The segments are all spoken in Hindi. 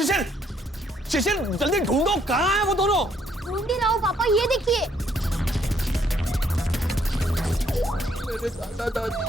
शिशिर, शिशिर जल्दी ढूंढो, कहाँ है वो दोनों? ढूंढ ही रहा हूँ पापा, ये देखिए। मेरे दादा दादी।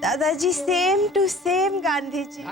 दादाजी same to same Gandhi ji.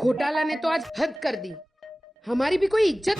घोटाला ने तो आज हद कर दी, हमारी भी कोई इज्जत।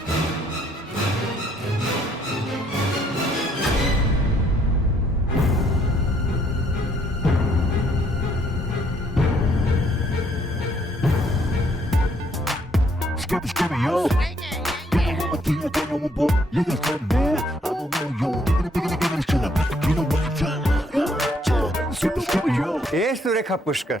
ए सुरेखा पुष्कर,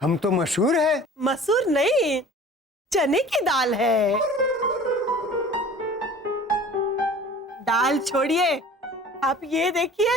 हम तो मशहूर है। मसूर नहीं, चने की दाल है। दाल छोड़िए, आप ये देखिए,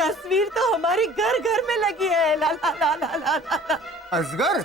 तस्वीर तो हमारी घर घर में लगी है। ला ला ला ला ला ला। अजगर?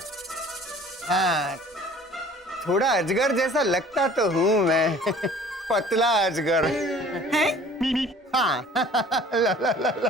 हाँ, थोड़ा अजगर जैसा लगता तो हूँ मैं। पतला अजगर है? हाँ। ला ला ला ला।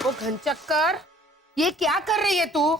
ओ घनचक्कर, ये क्या कर रही है तू?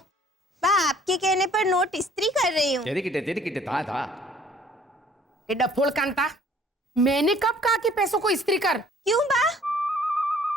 बा, आपके कहने पर नोट इस्त्री कर रही हूँ। ये डफोल कांता, मैंने कब कहा कि पैसों को इस्त्री कर? क्यों बा?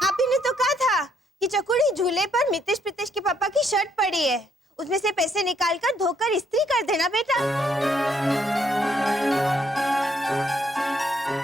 आप ही ने तो कहा था कि चकुड़ी झूले पर मितेश प्रीतेश के पापा की शर्ट पड़ी है, उसमें से पैसे निकालकर धोकर इस्त्री कर देना बेटा।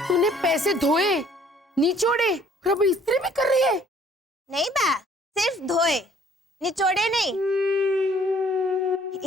तूने पैसे धोए, निचोड़े और अब इस्त्री भी कर रही है? नहीं बा, सिर्फ धोए, निचोड़े नहीं।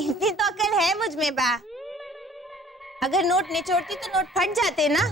इतनी तो अकल है मुझ में बा। अगर नोट निचोड़ती तो नोट फट जाते ना,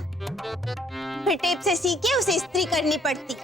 फिर टेप से सीके उसे इस्त्री करनी पड़ती,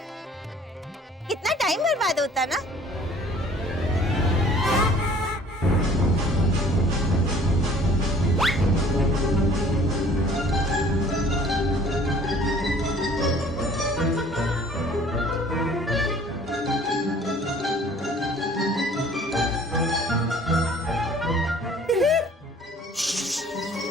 कितना टाइम बर्बाद होता ना।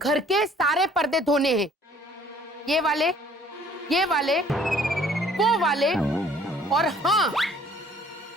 घर के सारे पर्दे धोने हैं, ये वाले, ये वाले, वो वाले, और हाँ,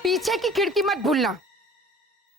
पीछे की खिड़की मत भूलना।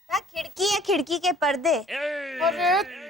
खिड़की है, खिड़की के पर्दे। अरे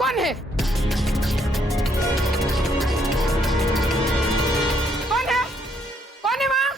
कौन है? कौन है? कौन है वहाँ?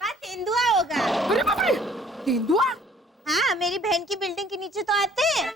तेंदुआ होगा। अरे बाप रे, तेंदुआ? हाँ, मेरी बहन की बिल्डिंग के नीचे तो आते हैं।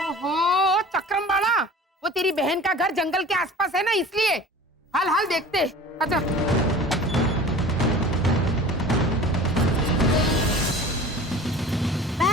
ओहो, चक्रम बाड़ा, वो तेरी बहन का घर जंगल के आसपास है ना, इसलिए। हाल हाल देखते। अच्छा,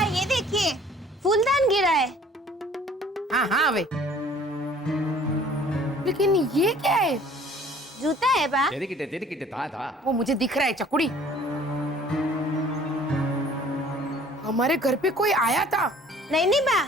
ये देखिए, फूलदान गिरा है। हाँ हाँ वे, लेकिन ये क्या है? जूता है बा। वो मुझे दिख रहा है चकुड़ी, हमारे घर पे कोई आया था। नहीं नहीं बा,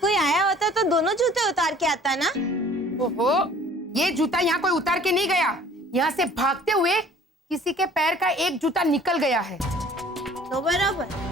कोई आया होता तो दोनों जूते उतार के आता ना। ओहो, ये जूता यहाँ कोई उतार के नहीं गया, यहाँ से भागते हुए किसी के पैर का एक जूता निकल गया है। तो बराबर।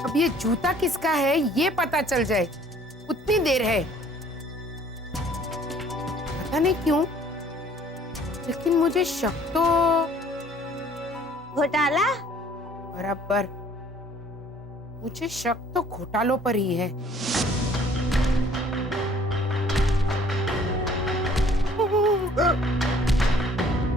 अब ये जूता किसका है ये पता चल जाए, उतनी देर है। पता नहीं क्यों लेकिन मुझे शक तो घोटाला? बराबर, मुझे शक तो घोटालों पर ही है।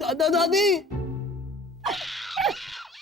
दादा दादी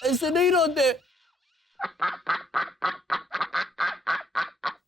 ऐसे नहीं रोते,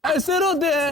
ऐसे रोते हैं।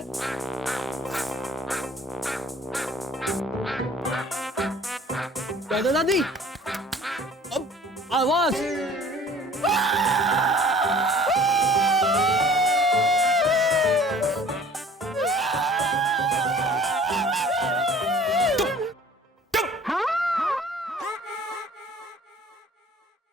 दादा दादी अब आवाज।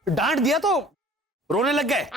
डांट दिया तो रोने लग गए।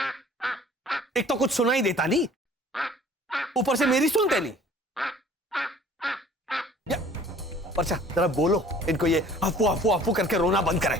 एक तो कुछ सुनाई देता नहीं, ऊपर से मेरी सुनते नहीं। अच्छा जरा बोलो इनको ये अफू अफू अफू करके रोना बंद करें।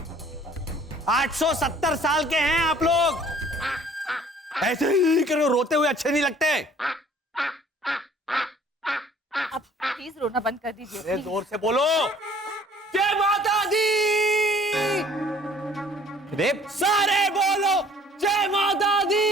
870 साल के हैं आप लोग, ऐसे ही करो, रोते हुए अच्छे नहीं लगते। आप प्लीज रोना बंद कर दीजिए। अरे जोर से बोलो, जय माता दी। सारे बोलो जय माता दी।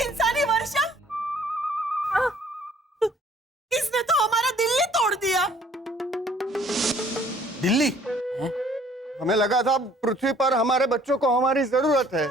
इंसानी वर्षा, इसने तो हमारा दिल्ली तोड़ दिया। दिल्ली? हमें लगा था पृथ्वी पर हमारे बच्चों को हमारी जरूरत है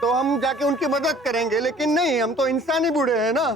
तो हम जाके उनकी मदद करेंगे, लेकिन नहीं, हम तो इंसानी बूढ़े हैं ना।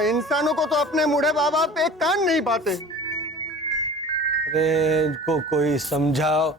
इंसानों को तो अपने बूढ़े बाप बाप एक कान नहीं पाते। अरे इनको कोई समझाओ।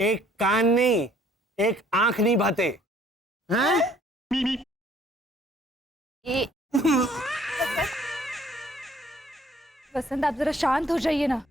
एक कान नहीं, एक आंख नहीं भाते हैं? वसंत आप जरा शांत हो जाइए ना,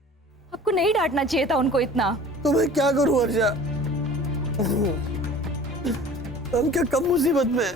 आपको नहीं डांटना चाहिए था उनको इतना। तो मैं क्या करूं वर्षा, हम क्या कम मुसीबत में?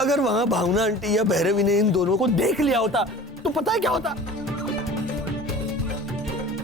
अगर वहां भावना आंटी या भैरवी ने इन दोनों को देख लिया होता तो पता है क्या होता?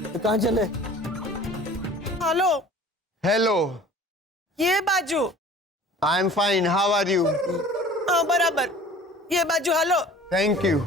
तो कहां चले? हेलो हेलो, ये बाजू। I am fine, how are you? हाँ बराबर, ये बाजू। Hello, thank you.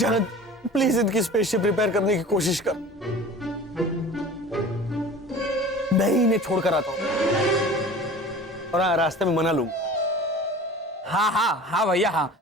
शायद प्लीज इनकी स्पेसशिप रिपेयर करने की कोशिश कर। मैं ही इन्हें छोड़कर आता हूं और रास्ते में मना लूंगा। हाँ हाँ हाँ भैया, हाँ।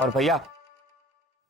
और भैया,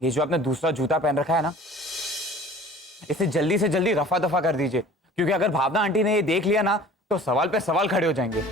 ये जो आपने दूसरा जूता पहन रखा है ना, इसे जल्दी से जल्दी रफा दफा कर दीजिए, क्योंकि अगर भावना आंटी ने ये देख लिया ना तो सवाल पे सवाल खड़े हो जाएंगे।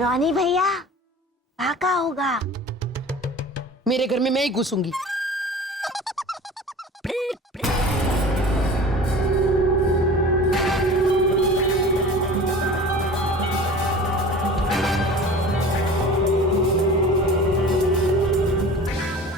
रॉनी भैया भागा होगा। मेरे घर में मैं ही घुसूंगी।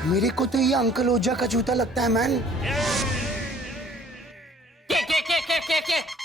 मेरे को तो ये अंकल ओझा का जूता लगता है मैन।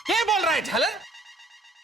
क्या बोल रहा है झालर?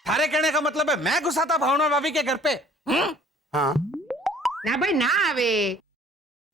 थारे कहने का मतलब है मैं घुसाता भावना भाभी के घर पे? हाँ ना भाई ना आवे,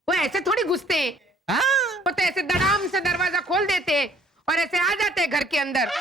वो ऐसे थोड़ी घुसते हैं। वो तो ऐसे धड़ाम से दरवाजा खोल देते और ऐसे आ जाते हैं घर के अंदर।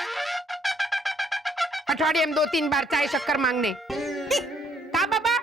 अठवाडिये में 2-3 बार चाय शक्कर मांगने। का बाबा?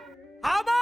हाँ बा।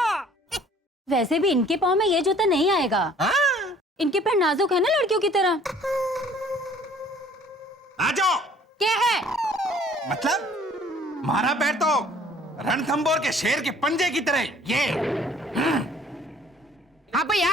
वैसे भी इनके पाँव में ये जूता नहीं आएगा। इनके पैर नाजुक है ना लड़कियों की तरह। आ जाओ। क्या है? मतलब मारा पैर तो रणथंबोर के शेर के पंजे की तरह ये। हाँ भैया,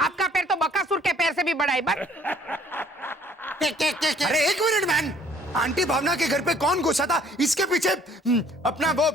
आपका पैर तो बकासुर के पैर से भी बड़ा है। अरे एक मिनट मैन, आंटी भावना के घर पे कौन घुसा था? इसके पीछे अपना वो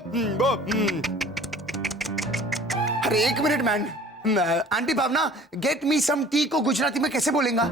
अरे एक मिनट मैन, आंटी भावना, गेट मी सम टी को गुजराती में कैसे बोलेंगा?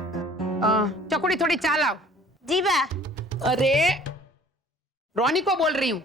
चकुड़ी थोड़ी चाल आओ। जी बा। अरे रोनी को बोल रही हूँ,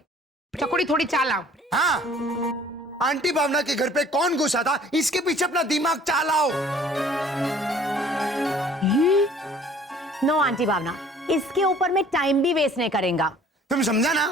चकुड़ी थोड़ी चाल आओ। हाँ, आंटी भावना के घर पे कौन घुसा था, इसके पीछे अपना दिमाग चलाओ। नो आंटी भावना, इसके ऊपर मैं टाइम भी वेस्ट नहीं करेंगा। तुम समझा ना?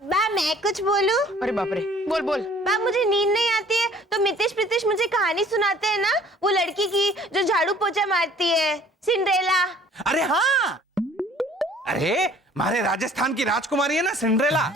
बा मैं कुछ बोलूं? अरे बाप रे, बोल बोल। बा मुझे नींद नहीं आती है तो मितेश प्रीतेश मुझे कहानी सुनाते हैं ना, वो लड़की की जो झाड़ू पोछा मारती है, सिंड्रेला। अरे हाँ, अरे हमारे राजस्थान की राजकुमारी है ना सिंड्रेला,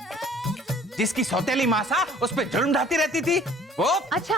जिसकी सौतेली मासा उस पे जुल्म ढाती रहती थी वो। अच्छा,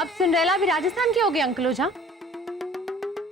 अब सिंड्रेला भी राजस्थान की हो गई अंकल ओझा?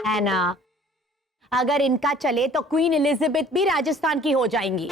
है ना, अगर इनका चले तो क्वीन एलिजाबेथ भी राजस्थान की हो जाएंगी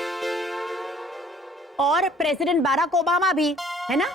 और प्रेसिडेंट बाराक ओबामा भी, है ना?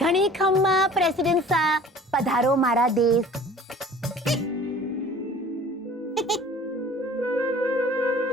घणी खम्मा प्रेसिडेंट सा पधारो मारा देश।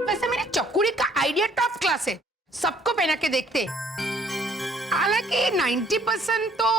वैसे मेरी चकुड़ी का आइडिया टॉप क्लास है, सबको पहना के देखते। हालांकि 90% तो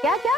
क्या क्या?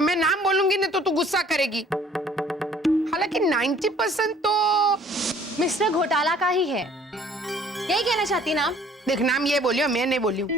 मैं नाम बोलूंगी ना तो तू गुस्सा करेगी। हालांकि 90% तो मिस्टर घोटाला का ही है, यही कहना चाहती ना? देख, नाम ये बोलियो, मैं नहीं बोली हूँ।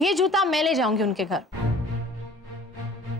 ये जूता मैं ले जाऊंगी उनके घर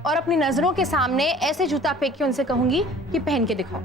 और अपनी नजरों के सामने ऐसे जूता फेंक के उनसे कहूंगी कि पहन के दिखाओ।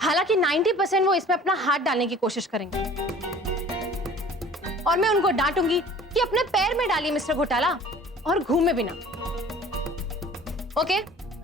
हालांकि 90% वो इसमें अपना हाथ डालने की कोशिश करेंगे और मैं उनको डांटूंगी कि अपने पैर में डालिए मिस्टर घोटाला और घूमे बिना। ओके?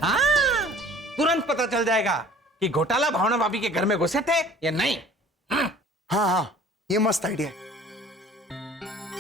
हाँ, तुरंत पता चल जाएगा कि घोटाला भावना भाभी के घर में घुसे थे या नहीं। हाँ हाँ, ये मस्त आइडिया है।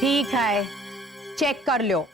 ठीक है, चेक कर लो,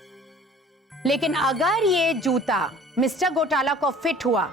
लेकिन अगर ये जूता मिस्टर घोटाला को फिट हुआ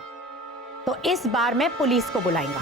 तो इस बार मैं पुलिस को बुलाऊंगा।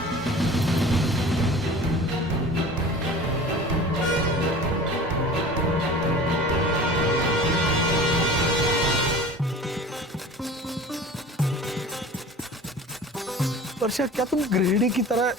वर्षा, क्या तुम गृहिणी की तरह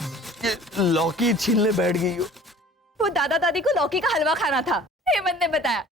ये लौकी छीलने बैठ गई हो? वो दादा दादी को लौकी का हलवा खाना था, हेमंत ने बताया।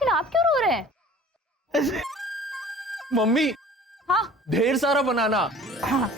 लेकिन आप क्यों रो रहे हैं? मम्मी, हाँ ढेर सारा बनाना। हाँ।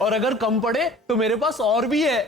और अगर कम पड़े तो मेरे पास और भी है,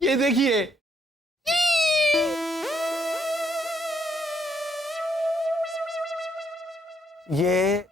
ये देखिए। ये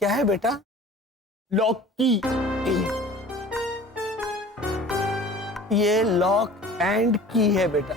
क्या है बेटा? लौकी। ये लॉक एंड की है बेटा।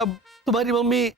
अब तुम्हारी मम्मी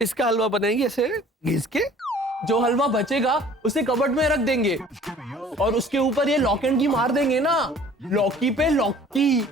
इसका हलवा बनाएंगी ऐसे घिस के? जो हलवा बचेगा उसे कबर्ड में रख देंगे और उसके ऊपर ये लॉक एंड की मार देंगे ना, लौकी पे लौकी।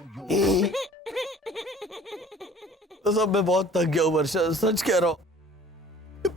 तो सब मैं बहुत थक गया हूँ वर्षा, सच कह रहा हूँ।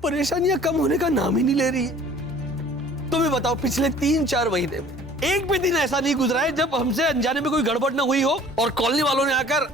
परेशानियां कम होने का नाम ही नहीं ले रही है। तुम्हें बताओ, पिछले 3-4 महीने में एक भी दिन ऐसा नहीं गुजरा है जब हमसे अनजाने में कोई गड़बड़ ना हुई हो और कॉलोनी वालों ने आकर,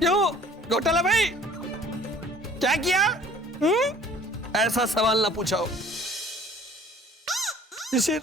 क्यों घोटाला भाई क्या किया, ऐसा सवाल ना पूछा हो। जैसे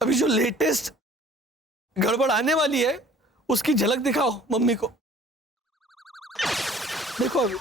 अभी जो लेटेस्ट गड़बड़ आने वाली है उसकी झलक दिखाओ मम्मी को। देखो अभी।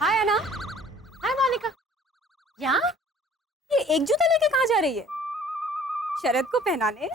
हाय अना, हाय मोनिका। यहाँ? ये एक जूता लेके कहाँ जा रही है? शरद को पहनाने?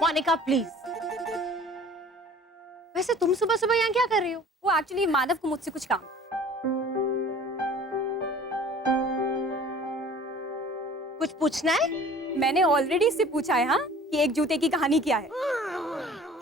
मोनिका प्लीज। वैसे तुम सुबह सुबह यहाँ क्या कर रही हो? वो एक्चुअली माधव को मुझसे कुछ काम। कुछ पूछना है? मैंने ऑलरेडी इससे पूछा है हाँ कि एक जूते की कहानी क्या है।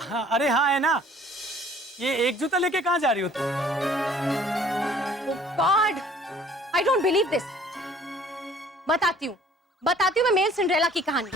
हाँ, अरे हाँ है ना, ये एक जूता लेके कहाँ जा रही हो तुम? God, I don't believe this. बताती हूँ मैं मेल सिंड्रेला की कहानी।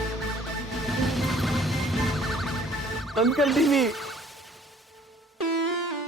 अंकल टीवी,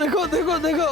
देखो देखो देखो,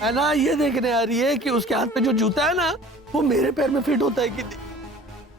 है ना, ये देखने आ रही है कि उसके हाथ पे जो जूता है ना वो मेरे पैर में फिट होता है कि नहीं।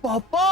पापा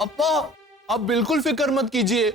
अप्पा आप बिल्कुल फिक्र मत कीजिए,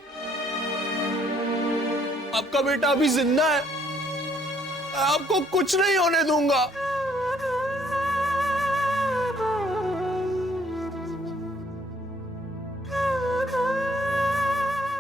आपका बेटा अभी जिंदा है, मैं आपको कुछ नहीं होने दूंगा।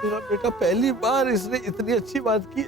मेरा बेटा, पहली बार इसने इतनी अच्छी बात की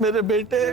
मेरे बेटे।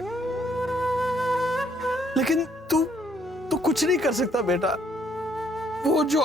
लेकिन तू कुछ नहीं कर सकता बेटा। वो जो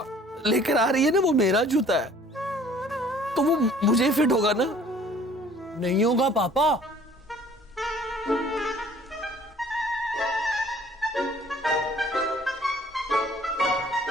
लेकर आ रही है ना, वो मेरा जूता है, तो वो मुझे फिट होगा ना? नहीं होगा पापा।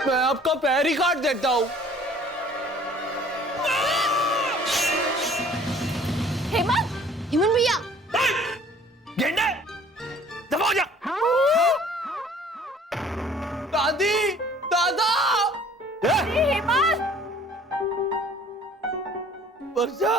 मैं आपका पैर ही काट देता हूं। हेमंत भैया, गेंडे दबा हो जा। दादी, दादा। वर्षा,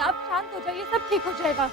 आप शांत हो जाइए, सब ठीक हो जाएगा।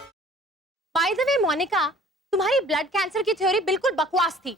बाय द वे मोनिका, तुम्हारी ब्लड कैंसर की थ्योरी बिल्कुल बकवास थी।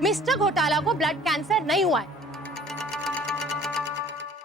मिस्टर घोटाला को ब्लड कैंसर नहीं हुआ है।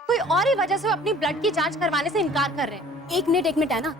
कोई और ही वजह से वो अपनी ब्लड की जांच करवाने से इनकार कर रहे हैं। एक मिनट है ना,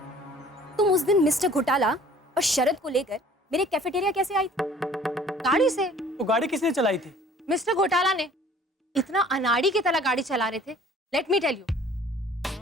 तुम उस दिन मिस्टर घोटाला और शरद को लेकर मेरे कैफेटेरिया कैसे आई थी? गाड़ी से। तो गाड़ी किसने चलाई थी? मिस्टर घोटाला ने। इतना अनाड़ी की तरह गाड़ी चला रहे थे। लेट मी टेल यू,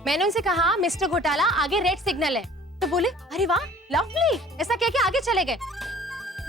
मैंने उनसे कहा मिस्टर घोटाला आगे रेड सिग्नल है, तो बोले अरे वाह लवली, ऐसा कह के आगे चले गए।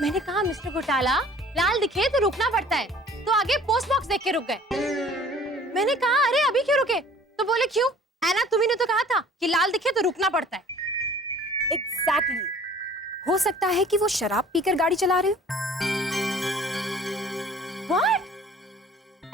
मैंने कहा मिस्टर घोटाला लाल दिखे तो रुकना पड़ता है, तो आगे पोस्ट बॉक्स देख के रुक गए। मैंने कहा अरे अभी क्यों रुके, तो बोले क्यों ऐना, तुम्ही ने तो कहा था कि लाल दिखे तो रुकना पड़ता है। एग्जैक्टली। हो सकता है कि वो शराब पीकर गाड़ी चला रहे हो। व्हाट?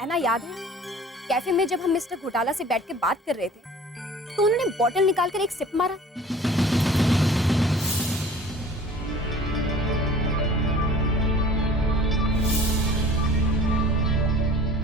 ऐना याद है कैफे में जब हम मिस्टर घोटाला से बैठ के बात कर रहे थे, तो उन्होंने बोतल निकालकर एक सिप मारा।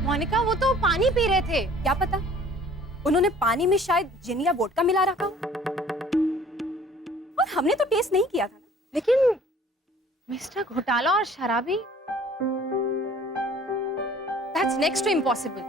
मोनिका, वो तो पानी पी रहे थे। क्या पता, उन्होंने पानी में शायद जिन या वोडका मिला रखा हो। और हमने तो टेस्ट नहीं किया था ना। लेकिन मिस्टर घोटाला और शराबी, दैट्स नेक्स्ट टू इम्पॉसिबल।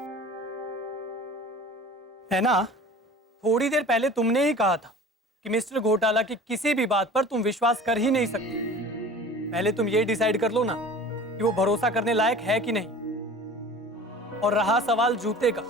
है ना, थोड़ी देर पहले तुमने ही कहा था कि मिस्टर घोटाला की किसी भी बात पर तुम विश्वास कर ही नहीं सकते। पहले तुम ये डिसाइड कर लो ना कि वो भरोसा करने लायक है कि नहीं। और रहा सवाल जूते का,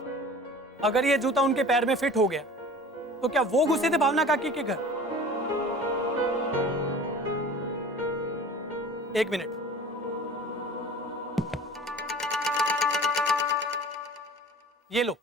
अगर ये जूता उनके पैर में फिट हो गया तो क्या वो घुसे थे भावना काकी के घर? एक मिनट, ये लो,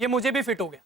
ये मुझे भी फिट हो गया,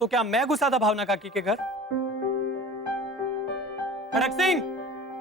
तो क्या मैं घुसा था भावना काकी के घर? खड़क सिंह,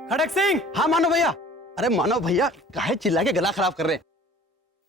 खड़क सिंह। हाँ मानव भैया। अरे मानव भैया, काहे चिल्ला के गला खराब कर रहे हैं?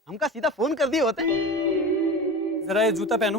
हमका सीधा फोन कर दिए होते। जरा ये जूता पहनो।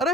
अरे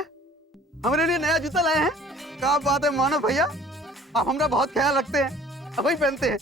हमारे लिए नया जूता लाए हैं। क्या बात है मानव भैया, आप हमारा बहुत ख्याल रखते हैं, अब ही पहनते हैं।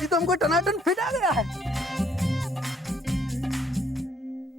ये तो हमको टनाटन फिट आ गया है।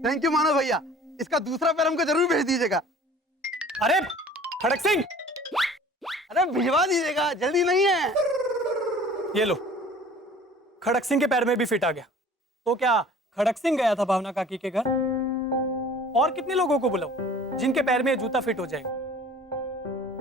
थैंक यू मानव भैया, इसका दूसरा पैर हमको जरूर भेज दीजिएगा। अरे खड़क सिंह, अरे भिजवा दीजिएगा, जल्दी नहीं है। ये लो, खड़क सिंह के पैर में भी फिट आ गया। तो क्या खड़क सिंह गया था भावना काकी के घर? और कितने लोगों को बुलाऊं जिनके पैर में जूता फिट हो जाएगा?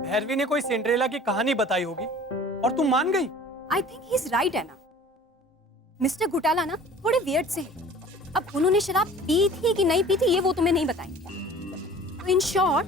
भैरवी ने कोई सिंड्रेला की कहानी बताई होगी और तुम मान गई। I think he is right है ना। मिस्टर घोटाला ना थोड़े वियर्ड से हैं। अब उन्होंने शराब पी थी कि नहीं पी थी ये वो तुम्हें नहीं बताएंगे। तो इन शॉर्ट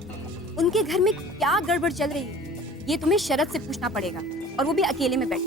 उनके घर में क्या गड़बड़ चल रही है ये तुम्हें शरद से पूछना पड़ेगा, और वो भी अकेले में बैठे।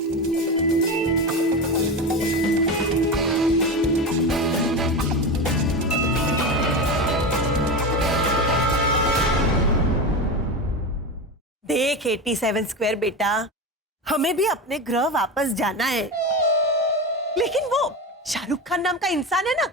देख 87 स्क्वायर बेटा, हमें भी अपने ग्रह वापस जाना है, लेकिन वो शाहरुख खान नाम का इंसान है ना,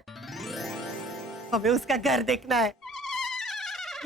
हमें उसका घर देखना है।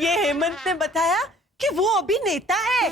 ये हेमंत ने बताया कि वो अभी नेता है।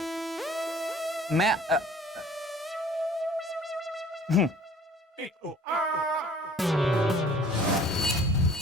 मैं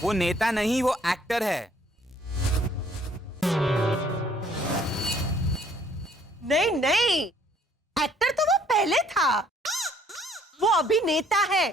वो नेता नहीं, वो एक्टर है। नहीं नहीं, एक्टर तो वो पहले था, वो अभी नेता है।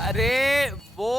अरे वो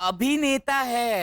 अभिनेता है।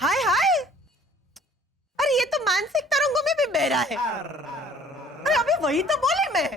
हाय हाय, अरे ये तो मानसिक तरंगों में भी बह रहा है। अरे अभी वही तो बोली मैं।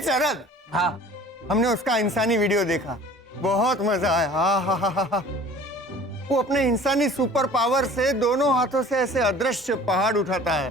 शरद, हाँ हमने उसका इंसानी वीडियो देखा, बहुत मजा आया। हाँ हाँ हाँ हाँ। वो अपने इंसानी सुपर पावर से दोनों हाथों से ऐसे अदृश्य पहाड़ उठाता है।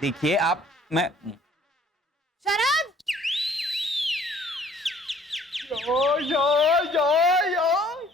देखिए आप, मैं शरद,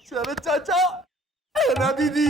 शरद चाचा, ना दीदी।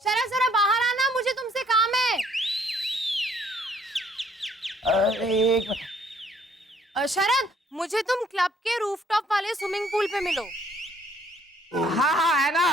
शरद जरा बाहर आना, मुझे तुमसे काम है। शरद, मुझे तुम क्लब के रूफटॉप वाले स्विमिंग पूल पे मिलो। हाँ हाँ है ना,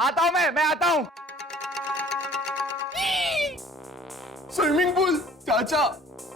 आता हूँ मैं आता हूँ। स्विमिंग पूल चाचा,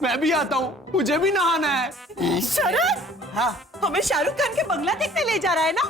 मैं भी आता हूँ, मुझे भी नहाना है। शरद, हाँ हमें शाहरुख खान के बंगला देखने ले जा रहा है ना?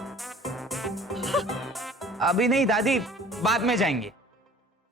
अभी नहीं दादी, बाद में जाएंगे।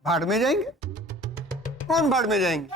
भाड़ में जाएंगे? कौन भाड़ में जाएंगे?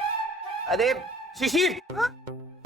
अरे शिशिर,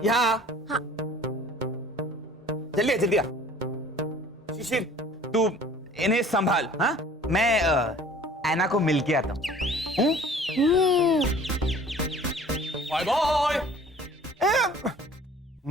यहाँ जल्दी जल्दी आ। शिशिर तू इन्हें संभाल, हाँ? मैं ऐना को मिल के आता हूँ। Bye bye.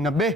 90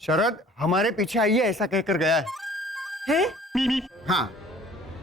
शरद हमारे पीछे आइए ऐसा कहकर गया है। हाँ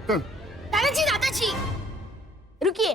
चल। दादाजी, रुकिए।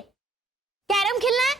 कैरम खेलना है?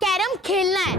कैरम खेलना है।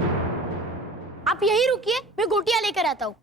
आप यही रुकिए, मैं गोटियां लेकर आता हूँ।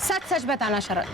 सच सच बताना शरद,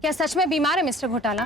क्या सच में बीमार है मिस्टर घोटाला?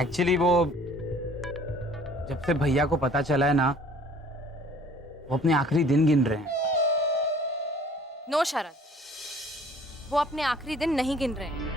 एक्चुअली वो जब से भैया को पता चला है ना, वो अपने आखिरी दिन गिन रहे हैं। नो शरद, वो अपने आखिरी दिन नहीं गिन रहे हैं।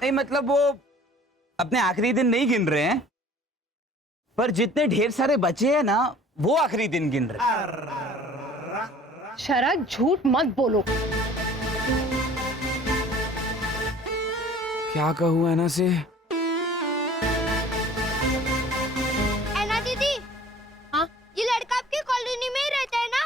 नहीं मतलब वो अपने आखिरी दिन नहीं गिन रहे हैं, पर जितने ढेर सारे बचे हैं ना, वो आखिरी दिन गिन रहे हैं। शरद झूठ मत बोलो। क्या कहूँ ऐना से? ऐना दीदी, हाँ ये लड़का आपकी कॉलोनी में ही रहता है ना?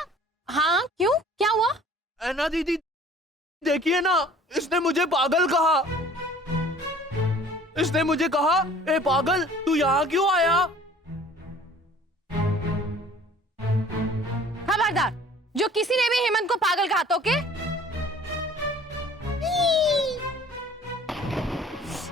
हाँ, क्यों, क्या हुआ? ऐना दीदी, देखिए ना, इसने मुझे पागल कहा। इसने मुझे कहा, ए पागल, तू यहाँ क्यों आया? खबरदार, जो किसी ने भी हेमंत को पागल कहा तो के?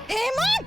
हेमंत!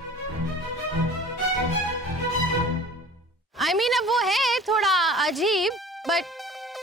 I mean, अब वो है थोड़ा अजीब, बट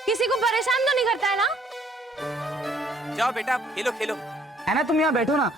किसी को परेशान तो नहीं करता है ना? जाओ बेटा, खेलो खेलो। ऐना तुम यहाँ बैठो ना,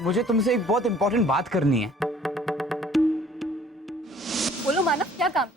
मुझे तुमसे एक बहुत इंपॉर्टेंट बात करनी है। बोलो मानव, क्या काम?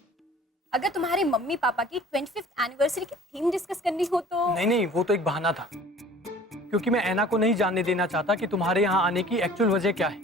अगर तुम्हारे मम्मी पापा की 25th एनिवर्सरी की थीम डिस्कस करनी हो तो? नहीं, वो तो एक बहाना था, क्योंकि मैं ऐना को नहीं जानने देना चाहता कि तुम्हारे यहाँ आने की एक्चुअल वजह क्या है।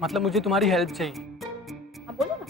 मतलब मुझे तुम्हारी हेल्प चाहिए। हाँ बोलो ना।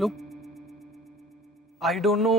लुक, आई डोंट नो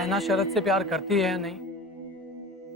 ऐना शरद से प्यार करती है या नहीं,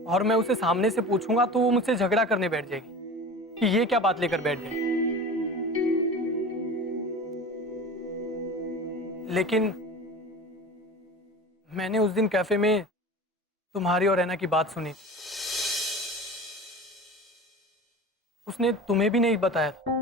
और मैं उसे सामने से पूछूंगा तो वो मुझसे झगड़ा करने बैठ जाएगी कि ये क्या बात लेकर बैठ गई। लेकिन मैंने उस दिन कैफे में तुम्हारी और ऐना की बात सुनी। उसने तुम्हें भी नहीं बताया था,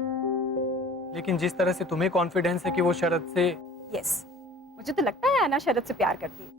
लेकिन जिस तरह से तुम्हें कॉन्फिडेंस है कि वो शरद से। यस, मुझे तो लगता है ऐना शरद से प्यार करती है।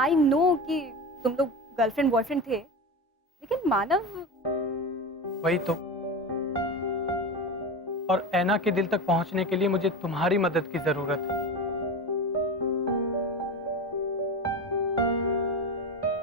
आई नो कि तुम लोग गर्लफ्रेंड बॉयफ्रेंड थे, लेकिन मानव वही तो। और ऐना के दिल तक पहुंचने के लिए मुझे तुम्हारी मदद की जरूरत है।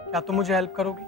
क्या तुम मुझे हेल्प करोगी?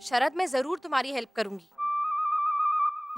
शरद, मैं जरूर तुम्हारी हेल्प करूंगी,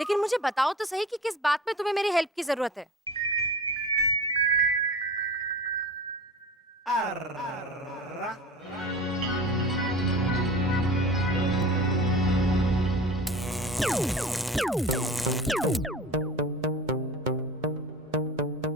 लेकिन मुझे बताओ तो सही कि किस बात में तुम्हें मेरी हेल्प की जरूरत है।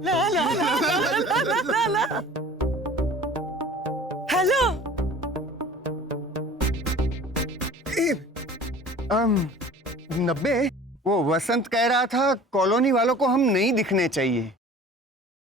ला ला ला ला ला ला ला। हेलो। नब्बे, वो वसंत कह रहा था कॉलोनी वालों को हम नहीं दिखने चाहिए।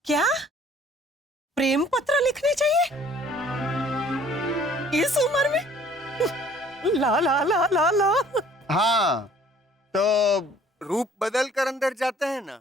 क्या प्रेम पत्र लिखने चाहिए इस उम्र में? ला ला ला ला ला। हाँ, तो रूप बदल कर अंदर जाते हैं ना।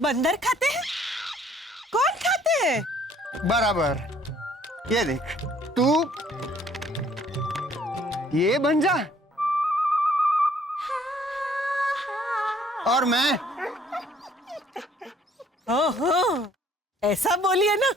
बंदर खाते हैं? कौन खाते हैं? बराबर। ये देख, तू ये बन जा और मैं। हाँ, ऐसा बोलिए ना।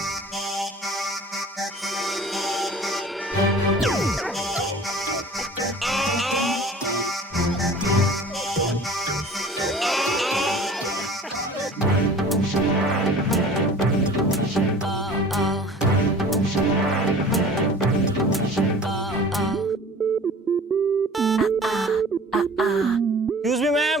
Excuse me ma'am.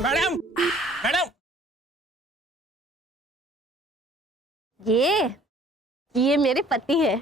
Madam, madam. ये मेरे पति है।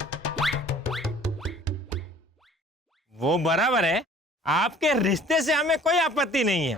वो बराबर है, आपके रिश्ते से हमें कोई आपत्ति नहीं है,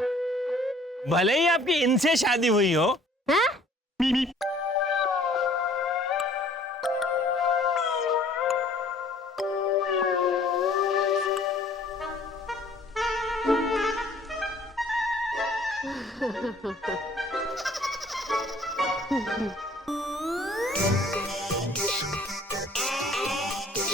भले ही आपकी इनसे शादी हुई हो। हाँ?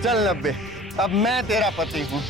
चल नब्बे, अब मैं तेरा पति हूँ।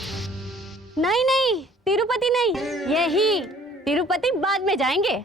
नहीं नहीं, तिरुपति नहीं, यही तिरुपति बाद में जाएंगे।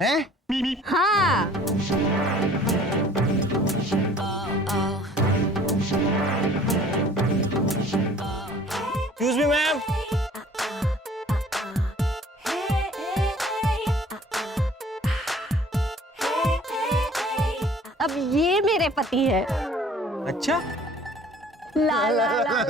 हैं? हाँ। Excuse me ma'am. अब ये मेरे पति है। अच्छा, ला ला ला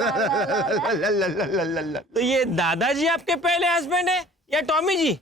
ला ला। तो ये दादाजी आपके पहले हस्बैंड है या टॉमी जी?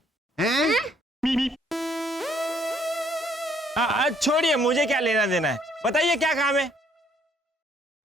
छोड़िए, मुझे क्या लेना देना है, बताइए क्या काम है?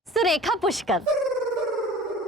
सुरेखा पुष्कर।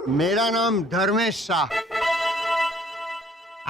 मेरा नाम धर्मेश शाह।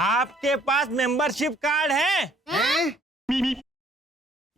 आपके पास मेंबरशिप कार्ड है? हैं?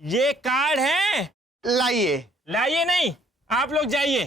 ये कार्ड है? लाइए। लाइए नहीं, आप लोग जाइए।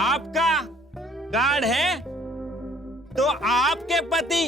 आपका कार्ड है तो आपके पति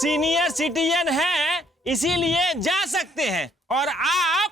सीनियर सिटीजन है, इसीलिए जा सकते हैं, और आप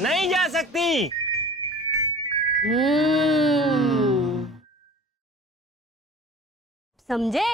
नहीं जा सकती। समझे?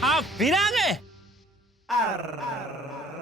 आप फिर आ गए?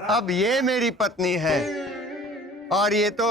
अब ये मेरी पत्नी है और ये तो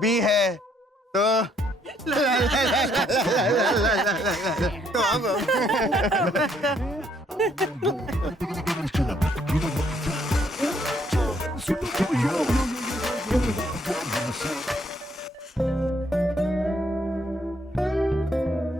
बी है, तो तो अब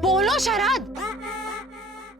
बोलो शरद,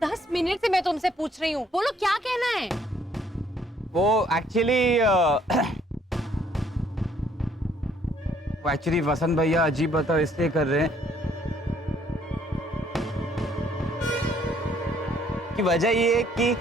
10 मिनट से मैं तुमसे पूछ रही हूँ, बोलो क्या कहना है। वो एक्चुअली वसंत भैया अजीब बताओ इसलिए कर रहे हैं कि वजह ये है कि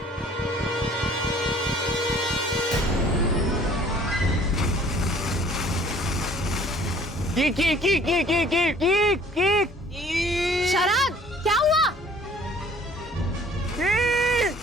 शरद क्या हुआ?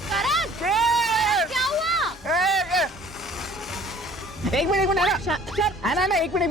शरद क्या हुआ? एक मिनट आना एक मिनट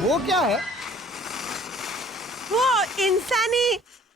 वो क्या है? वो इंसानी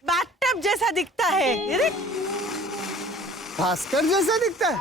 बाथटब जैसा दिखता है। अरे भास्कर जैसा दिखता है?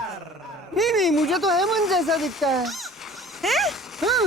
नहीं, मुझे तो हेमंत जैसा दिखता है। हैं? हाँ।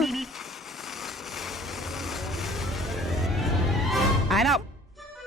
आना,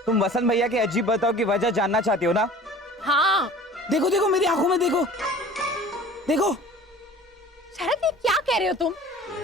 तुम वसंत भैया के अजीब बताओ की वजह जानना चाहती हो ना? हाँ। देखो मेरी आंखों में देखो। शरद ये क्या कह रहे हो तुम?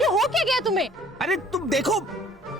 ये हो क्या गया तुम्हें? अरे तुम देखो,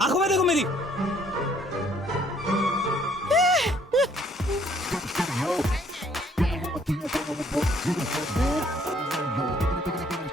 आंखों में देखो मेरी।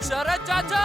शरद चाचा,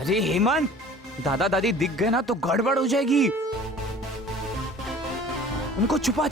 अरे हेमंत, दादा दादी दिख गए ना तो गड़बड़ हो जाएगी। उनको छुपा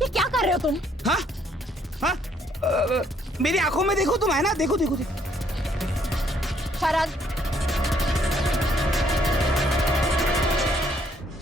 ये क्या कर रहे हो तुम? हाँ? मेरी आंखों में देखो तुम, है ना? देखो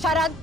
शरद,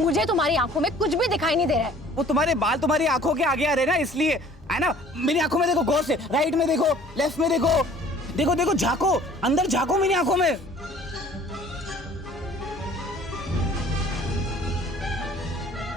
मुझे तुम्हारी आंखों में कुछ भी दिखाई नहीं दे रहा है। वो तुम्हारे बाल तुम्हारी आंखों के आगे आ रहे हैं ना, इसलिए, है ना? मेरी आंखों में देखो गौर से, राइट में देखो, लेफ्ट में देखो, झांको अंदर, झांको मेरी आंखों में।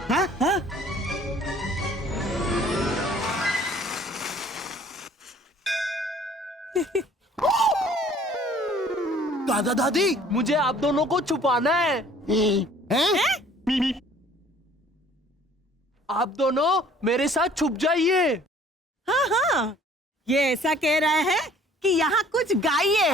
हाँ? दादा दादी, मुझे आप दोनों को छुपाना है। आप दोनों मेरे साथ छुप जाइए। हाँ, ये ऐसा कह रहा है कि यहाँ कुछ गाइए।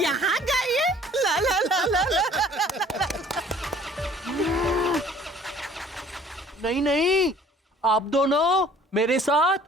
यहाँ गाइए। नहीं, आप दोनों मेरे साथ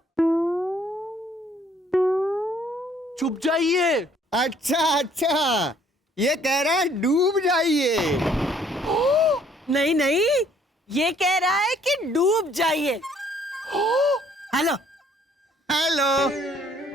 छुप जाइए। अच्छा, ये कह रहा है डूब जाइए। नहीं, ये कह रहा है कि डूब जाइए। हेलो,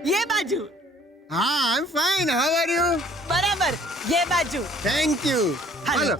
ये बाजू। हाँ, I'm fine. How are you? बराबर, ये बाजू। Thank you. हेलो।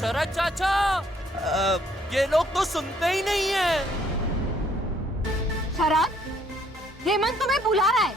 शरद चाचा, ये लोग तो सुनते ही नहीं है। शरद, हेमंत तुम्हें बुला रहा है।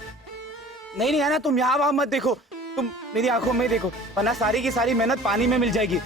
नहीं है ना, तुम यहाँ वहां मत देखो, तुम मेरी आंखों में देखो, वरना सारी की सारी मेहनत पानी में मिल जाएगी।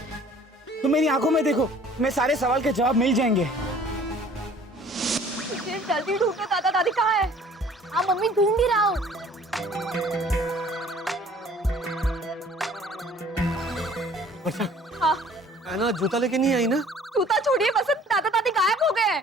तुम मेरी आंखों में देखो, तुम्हें सारे सवाल के जवाब मिल जाएंगे। जल्दी ढूंढो, दादा दादी कहाँ है? हाँ मम्मी, ढूंढ ही रहा हूँ। हाँ, ना जूता लेके नहीं आई ना? जूता छोड़िए, बस दादा दादी गायब हो गए।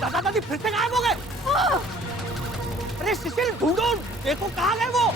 दादा दादी फिर से गायब हो गए। अरे सुशील, ढूंढो, देखो कहाँ गए वो।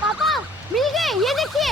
पापा मिल गए, ये देखिए।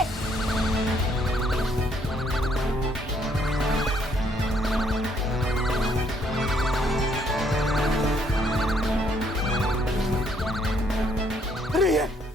अरे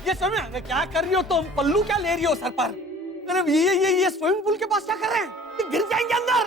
ये समय क्या कर रही हो तुम? पल्लू क्या ले रही हो सर पर? अरे ये स्विमिंग पूल के पास क्या कर रहे हैं? ये गिर जाएंगे अंदर।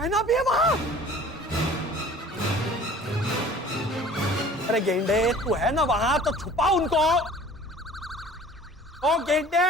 है ना भी है वहां? अरे गेंडे तू है ना वहां तो छुपा उनको। ओ गेंडे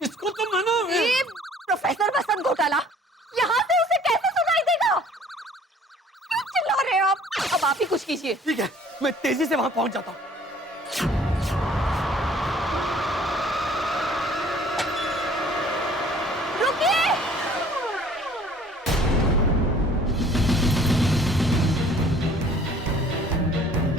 इसको तो मनो। प्रोफेसर वसंत घोटाला, यहाँ से उसे कैसे सुनाई देगा? क्यों चिल्ला रहे हैं आप? अब आप ही कुछ कीजिए। ठीक है, मैं तेजी से वहां पहुंच जाता हूं। रुकिए!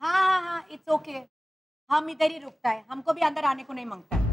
हाँ, इट्स ओके। हम इधर ही रुकता है, हमको भी अंदर आने को नहीं मांगता है।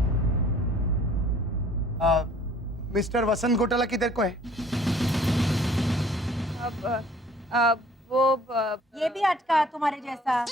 मिस्टर वसंत घोटाला किधर को है? ये भी अटका तुम्हारे जैसा।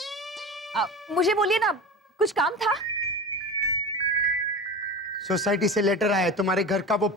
मुझे बोलिए ना, कुछ काम था? सोसाइटी से लेटर आया है तुम्हारे घर का, वो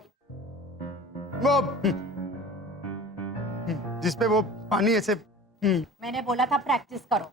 जिसपे वो पानी ऐसे मैंने बोला था प्रैक्टिस करो,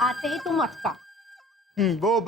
आते ही तुम अटका। वो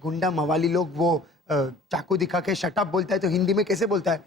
गुंडा मवाली लोग वो चाकू दिखा के शटअप बोलता है तो हिंदी में कैसे बोलता है?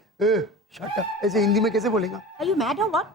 शटअप ऐसे हिंदी में कैसे बोलेगा? Are you mad or what?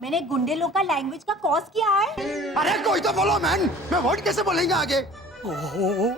मैंने गुंडे लोग का लैंग्वेज का कोर्स किया है। अरे कोई तो बोलो मैन, मैं वर्ड कैसे बोलेंगे आगे? ओहो,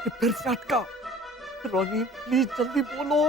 ये फिर से अटका। रोनी प्लीज जल्दी बोलो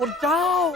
और जाओ।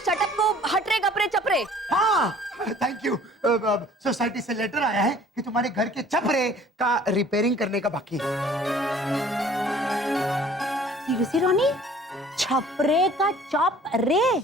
शटअप को हटरे गपरे चपरे। हाँ, थैंक यू। सोसाइटी से लेटर आया है कि तुम्हारे घर के छपरे का रिपेयरिंग करने का बाकी है। सीरियसली रोनी? छपरे का चॉप रे?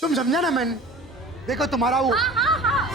तुम समझा ना मैन? देखो तुम्हारा वो हाँ।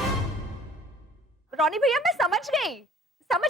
रोनी भैया मैं समझ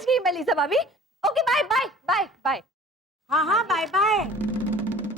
गई मैं लीजा भाभी। Okay bye bye bye bye. हाँ बाय बाय।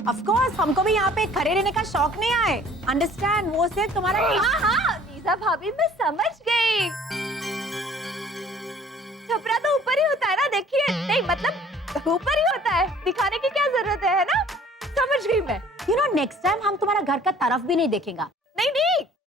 ऑफ कोर्स हमको भी यहाँ पे खड़े रहने का शौक नहीं आए। अंडरस्टैंड? वो सिर्फ तुम्हारा हाँ लीजा भाभी मैं समझ गई। छपरा तो ऊपर ही होता है ना, देखिए। नहीं मतलब ऊपर ही होता है, दिखाने की क्या जरूरत है ना? समझ गई मैं। यू नो नेक्स्ट टाइम हम तुम्हारा घर का तरफ भी नहीं देखेगा।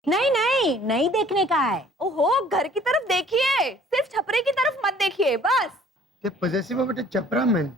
नहीं देखने का है। ओहो, घर की तरफ देखिए, सिर्फ छपरे की तरफ मत देखिए बस। ये पॉजेसिव है बेटे, छपरा मैन।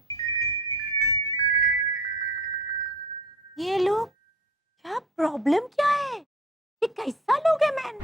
ये लोग क्या प्रॉब्लम क्या है? ये कैसा लोग है मैन?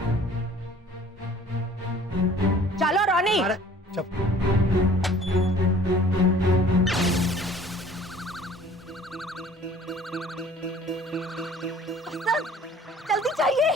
चलो रोनी। अरे जल्दी चाहिए।